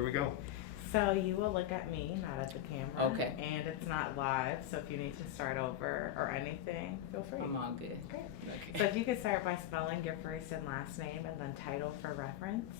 here we go. So you will look at me, not at the camera. Okay. And it's not live, so if you need to start over or anything, feel free. I'm all good. Great. Okay. So if you could start by spelling your first and last name and then title for reference.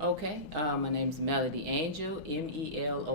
Okay. My name's Melody Angel. MELODYANGEL.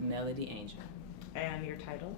Melody Angel. And your title.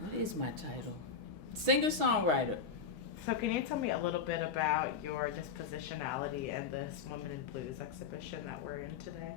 What is my title? Singer-songwriter. So can you tell me a little bit about your dispositionality in this Women in Blues exhibition that we're in today?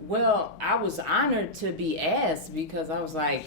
Well, I was honored to be asked because I was like,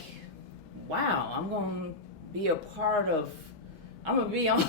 wow, I'm going to be I'm going to be on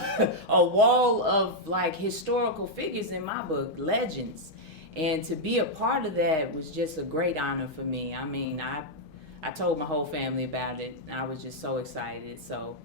a wall of like historical figures in my book, legends. And to be a part of that was just a great honor for me. I mean, I told my whole family about it. I was just so excited. So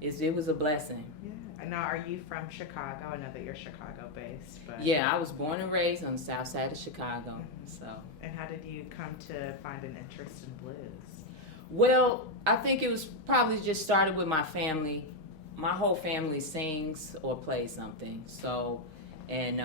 it was a blessing. Yeah. Now, are you from Chicago? I know that you're Chicago based, but Yeah, I was born and raised on the south side of Chicago. So. And how did you come to find an interest in blues? Well, I think it was probably just started with my family. My whole family sings or plays something. So, and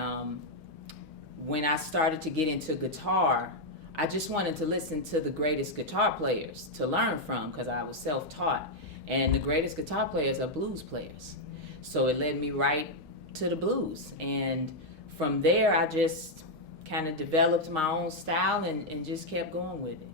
when I started to get into guitar, I just wanted to listen to the greatest guitar players to learn from because I was self-taught. And the greatest guitar players are blues players. So it led me right to the blues. And from there, I just kind of developed my own style and just kept going with it.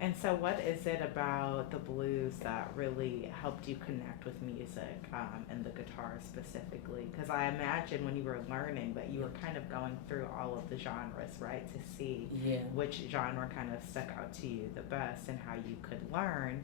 And so what is it about the blues that really helped you connect with music and the guitar specifically? Because I imagine when you were learning that you were kind of going through all of the genres, right, to see which genre kind of stuck out to you the best and how you could learn.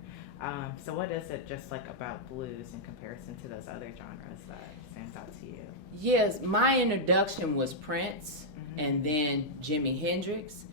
So what is it just like about blues in comparison to those other genres that stands out to you? Yes, my introduction was Prince and then Jimi Hendrix.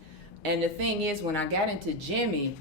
And the thing is, when I got into Jimmy,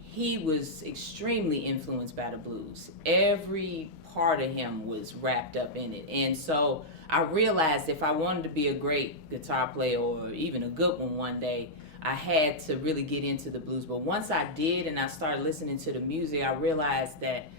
he was extremely influenced by the blues. Every part of him was wrapped up in it. And so I realized if I wanted to be a great guitar player or even a good one day, I had to really get into the blues. But once I did and I started listening to the music, I realized that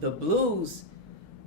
the blues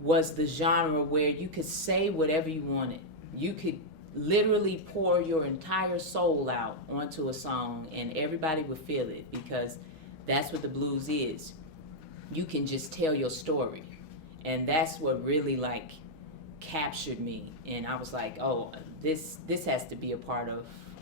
was the genre where you could say whatever you wanted. You could literally pour your entire soul out onto a song and everybody would feel it because that's what the blues is. You can just tell your story. And that's what really like captured me. And I was like, oh, this has to be a part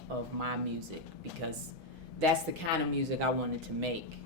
of my music because that's the kind of music I wanted to make.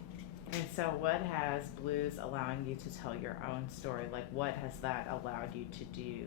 And so what has blues allowing you to tell your own story? Like what has that allowed you to do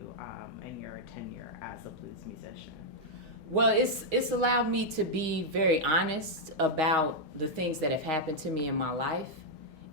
in your tenure as a blues musician? Well, it's allowed me to be very honest about the things that have happened to me in my life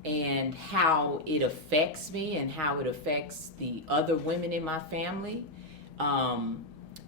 and how it affects me and how it affects the other women in my family.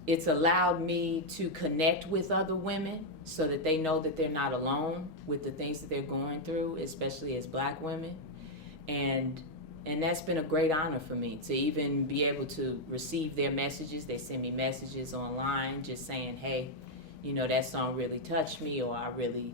It's allowed me to connect with other women so that they know that they're not alone with the things that they're going through, especially as Black women. And that's been a great honor for me to even be able to receive their messages. They send me messages online just saying, hey, you know, that song really touched me, or I really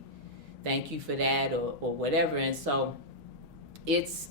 thank you for that, or whatever. And so it's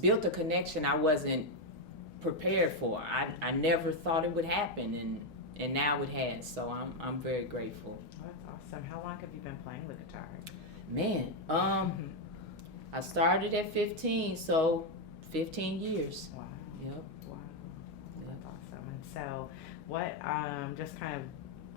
built a connection I wasn't prepared for. I never thought it would happen, and now it has. So I'm very grateful. That's awesome. How long have you been playing the guitar? Man, I started at 15, so 15 years. Wow. Yep. Wow. That's awesome. And so what, just kind of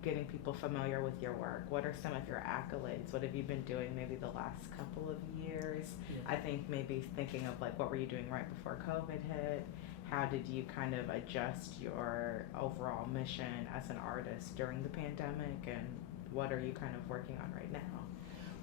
getting people familiar with your work, what are some of your accolades? What have you been doing maybe the last couple of years? Yeah. I think maybe thinking of like what were you doing right before COVID hit? How did you kind of adjust your overall mission as an artist during the pandemic, and what are you kind of working on right now?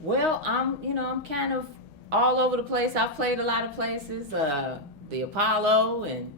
Well, I'm kind of all over the place. I've played a lot of places, the Apollo and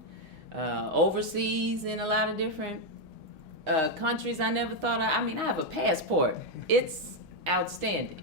overseas in a lot of different countries I never thought I mean, I have a passport. It's outstanding,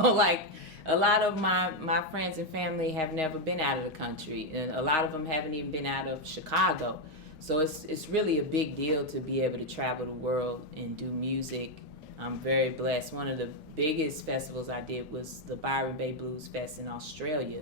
like a lot of my friends and family have never been out of the country, and a lot of them haven't even been out of Chicago. So it's really a big deal to be able to travel the world and do music. I'm very blessed. One of the biggest festivals I did was the Byron Bay Blues Fest in Australia,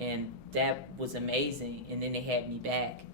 and that was amazing. And then they had me back.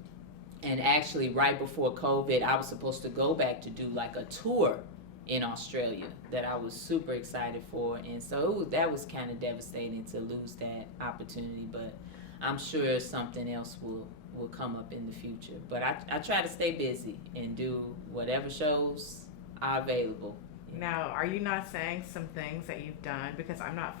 And actually, right before COVID, I was supposed to go back to do like a tour in Australia that I was super excited for. And so that was kind of devastating to lose that opportunity. But I'm sure something else will come up in the future. But I try to stay busy and do whatever shows are available. Now, are you not saying some things that you've done? Because I'm not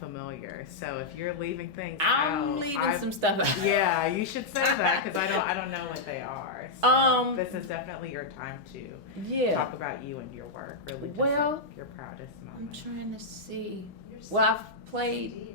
familiar. So if you're leaving things I'm leaving some stuff out. Yeah, you should say that because I don't know what they are. So this is definitely your time to talk about you and your work. Really, just like your proudest moment. I'm trying to see. Well, I've played.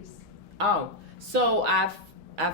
Oh, so I've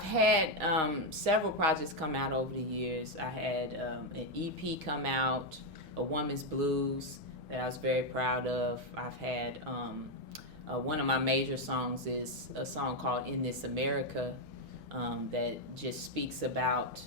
had several projects come out over the years. I had an EP come out, a woman's blues, that I was very proud of. I've had one of my major songs is a song called In This America that just speaks about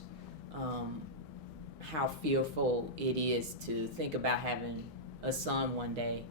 how fearful it is to think about having a son one day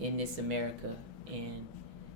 in this America and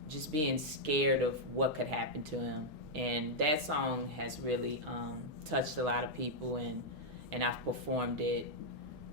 just being scared of what could happen to him. And that song has really touched a lot of people, and I've performed it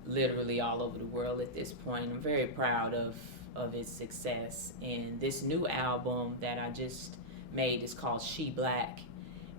literally all over the world at this point. I'm very proud of its success. And this new album that I just made is called She Black,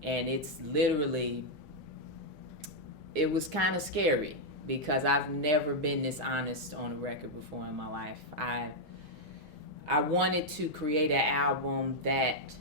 and it's literally, it was kind of scary because I've never been this honest on a record before in my life. I wanted to create an album that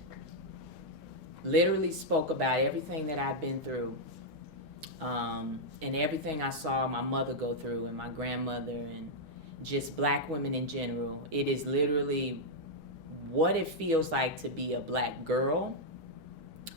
literally spoke about everything that I've been through, and everything I saw my mother go through and my grandmother and just black women in general. It is literally what it feels like to be a black girl,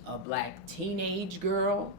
a black teenage girl,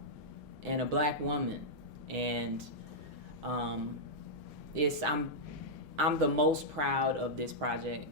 and a black woman. And I'm the most proud of this project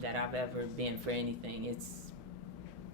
that I've ever been for anything. It's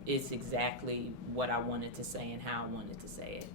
exactly what I wanted to say and how I wanted to say it.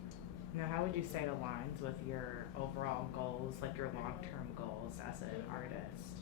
Now, how would you say it aligns with your overall goals, like your long-term goals as an artist?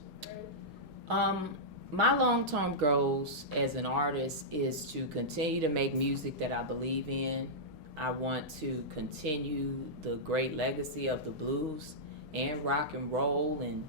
My long-term goals as an artist is to continue to make music that I believe in. I want to continue the great legacy of the blues and rock and roll and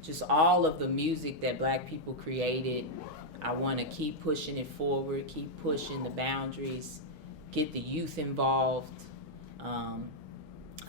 just all of the music that black people created. I want to keep pushing it forward, keep pushing the boundaries, get the youth involved.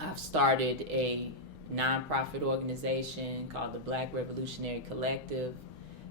I've started a nonprofit organization called the Black Revolutionary Collective,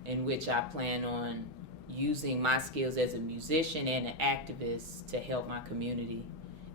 in which I plan on using my skills as a musician and an activist to help my community.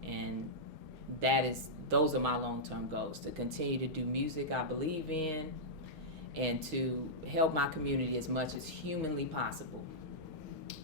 And those are my long-term goals, to continue to do music I believe in and to help my community as much as humanly possible.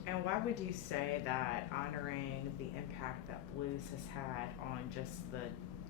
And why would you say that honoring the impact that blues has had on just the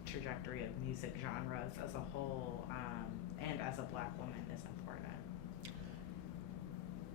trajectory of music genres as a whole, and as a black woman, is important?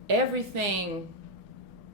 Everything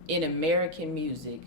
in American music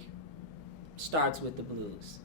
starts with the blues.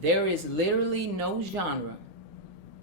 There is literally no genre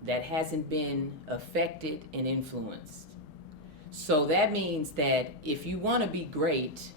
that hasn't been affected and influenced. So that means that if you want to be great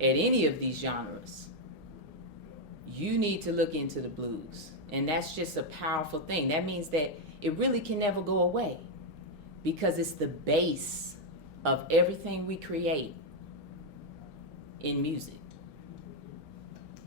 at any of these genres, you need to look into the blues. And that's just a powerful thing. That means that it really can never go away because it's the base of everything we create in music.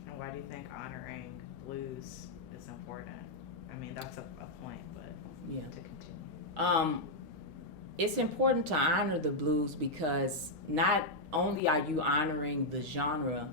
And why do you think honoring blues is important? I mean, that's a point, but yeah, to continue. It's important to honor the blues because not only are you honoring the genre,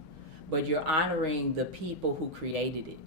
but you're honoring the people who created it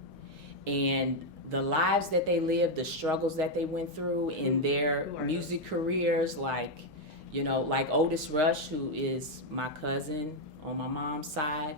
and the lives that they lived, the struggles that they went through in their music careers, like Otis Rush, who is my cousin on my mom's side.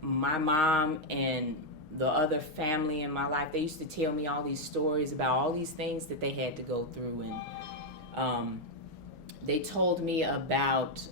My mom and the other family in my life, they used to tell me all these stories about all these things that they had to go through, and they told me about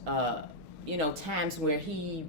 times where he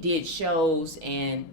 did shows and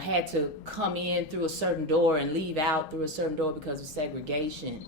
had to come in through a certain door and leave out through a certain door because of segregation.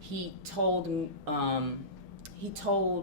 He told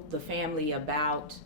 the family about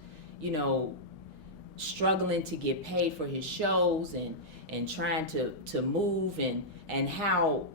struggling to get paid for his shows and and trying to move, and how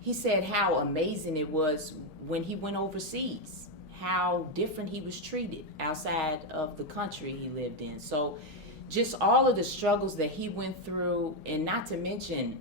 he said how amazing it was when he went overseas, how different he was treated outside of the country he lived in. So just all of the struggles that he went through, and not to mention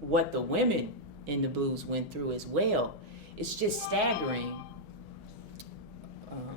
what the women in the blues went through as well. It's just staggering.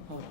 Hold on.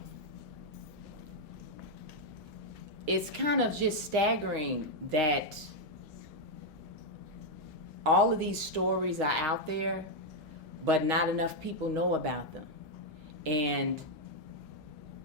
It's kind of just staggering that all of these stories are out there, but not enough people know about them. And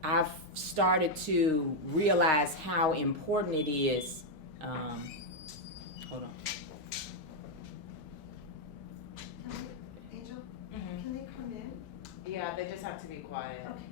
I've started to realize how important it is. Hold on. Angel, Mhm. can they come in? Yeah, they just have to be quiet. Okay.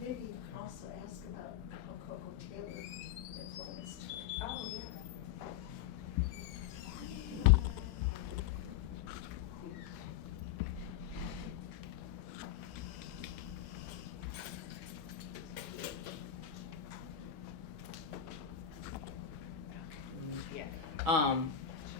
Maybe you can also ask about how Coco Taylor influenced her. Oh, yeah.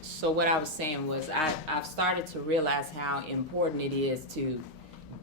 So what I was saying was I've started to realize how important it is to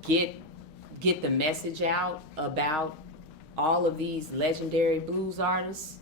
get the message out about all of these legendary blues artists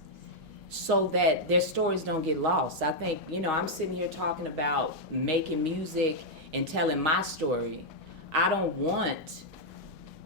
so that their stories don't get lost. I think, I'm sitting here talking about making music and telling my story. I don't want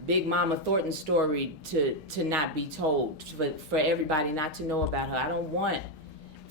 Big Mama Thornton's story to not be told, for everybody not to know about her. I don't want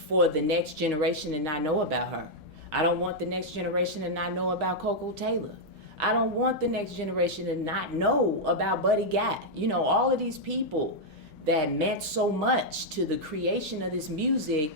for the next generation to not know about her. I don't want the next generation to not know about Coco Taylor. I don't want the next generation to not know about Buddy Guy. All of these people that meant so much to the creation of this music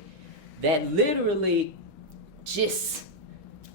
that literally just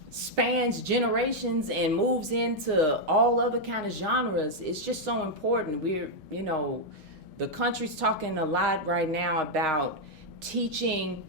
spans generations and moves into all other kind of genres. It's just so important. The country's talking a lot right now about teaching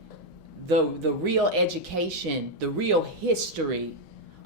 the real education, the real history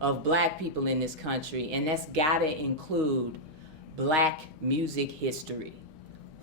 of black people in this country, and that's gotta include black music history.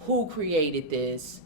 Who created this?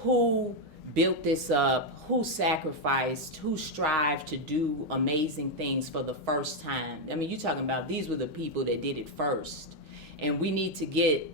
Who built this up? Who sacrificed? Who strived to do amazing things for the first time? I mean, you're talking about these were the people that did it first. And we need to get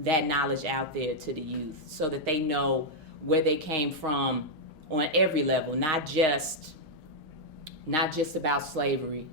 that knowledge out there to the youth so that they know where they came from on every level, not just about slavery,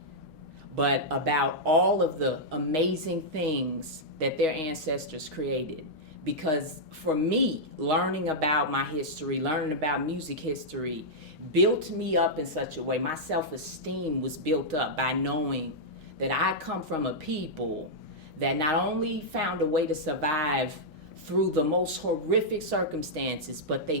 but about all of the amazing things that their ancestors created. Because for me, learning about my history, learning about music history, built me up in such a way. My self-esteem was built up by knowing that I come from a people that not only found a way to survive through the most horrific circumstances, but they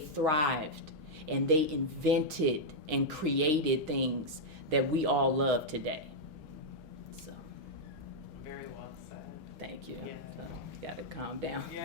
thrived and they invented and created things that we all love today. So, Very well said. thank you. Yeah. So, gotta calm down. Yeah.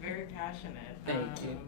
Very passionate. Thank you.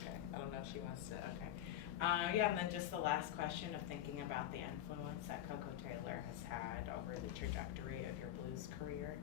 Okay. I don't know if she wants to. Okay. Yeah, and then just the last question of thinking about the influence that Coco Taylor has had over the trajectory of your blues career.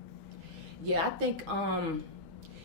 Yeah, I think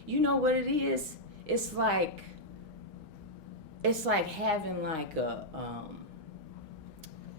you know what it is? It's like having like a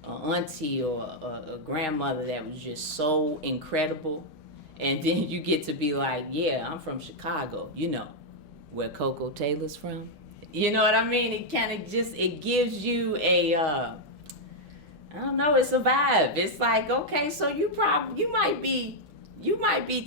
auntie or a grandmother that was just so incredible, and then you get to be like, yeah, I'm from Chicago, where Coco Taylor's from. You know what I mean? It kind of it gives you a I don't know, it's a vibe. It's like, okay, so you might be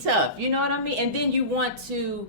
tough, you know what I mean? And then you want to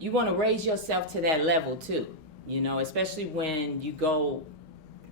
raise yourself to that level too, especially when you go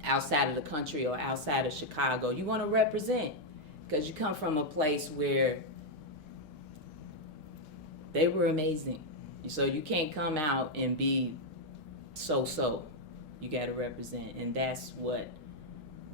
outside of the country or outside of Chicago. You want to represent because you come from a place where they were amazing. So you can't come out and be so. You got to represent, and that's what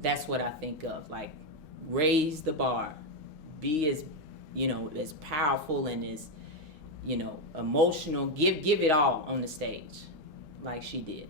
I think of. Like, raise the bar, be as as powerful and as emotional. Give it all on the stage, like she did.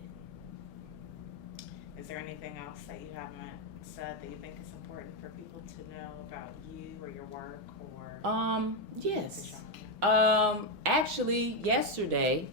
Is there anything else that you haven't said that you think is important for people to know about you or your work or? Yes. Actually, yesterday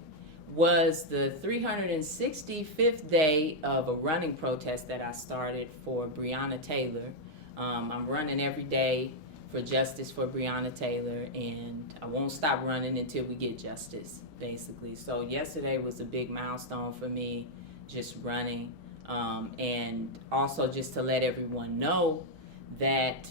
was the 365th day of a running protest that I started for Breonna Taylor. I'm running every day for justice for Breonna Taylor, and I won't stop running until we get justice, basically. So yesterday was a big milestone for me, just running, and also just to let everyone know that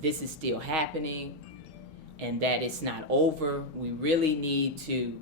this is still happening and that it's not over. We really need to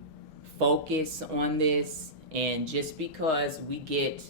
focus on this, and just because we get,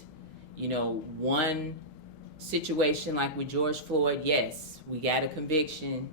one situation like with George Floyd, yes, we got a conviction.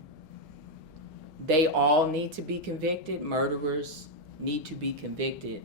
They all need to be convicted. Murderers need to be convicted,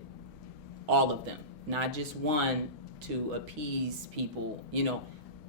all of them, not just one to appease people.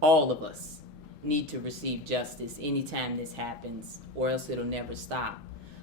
All of us need to receive justice anytime this happens, or else it'll never stop.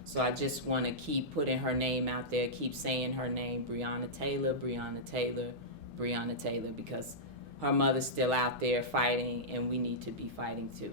So I just want to keep putting her name out there, keep saying her name, Breonna Taylor, Breonna Taylor, Breonna Taylor, because her mother's still out there fighting, and we need to be fighting too.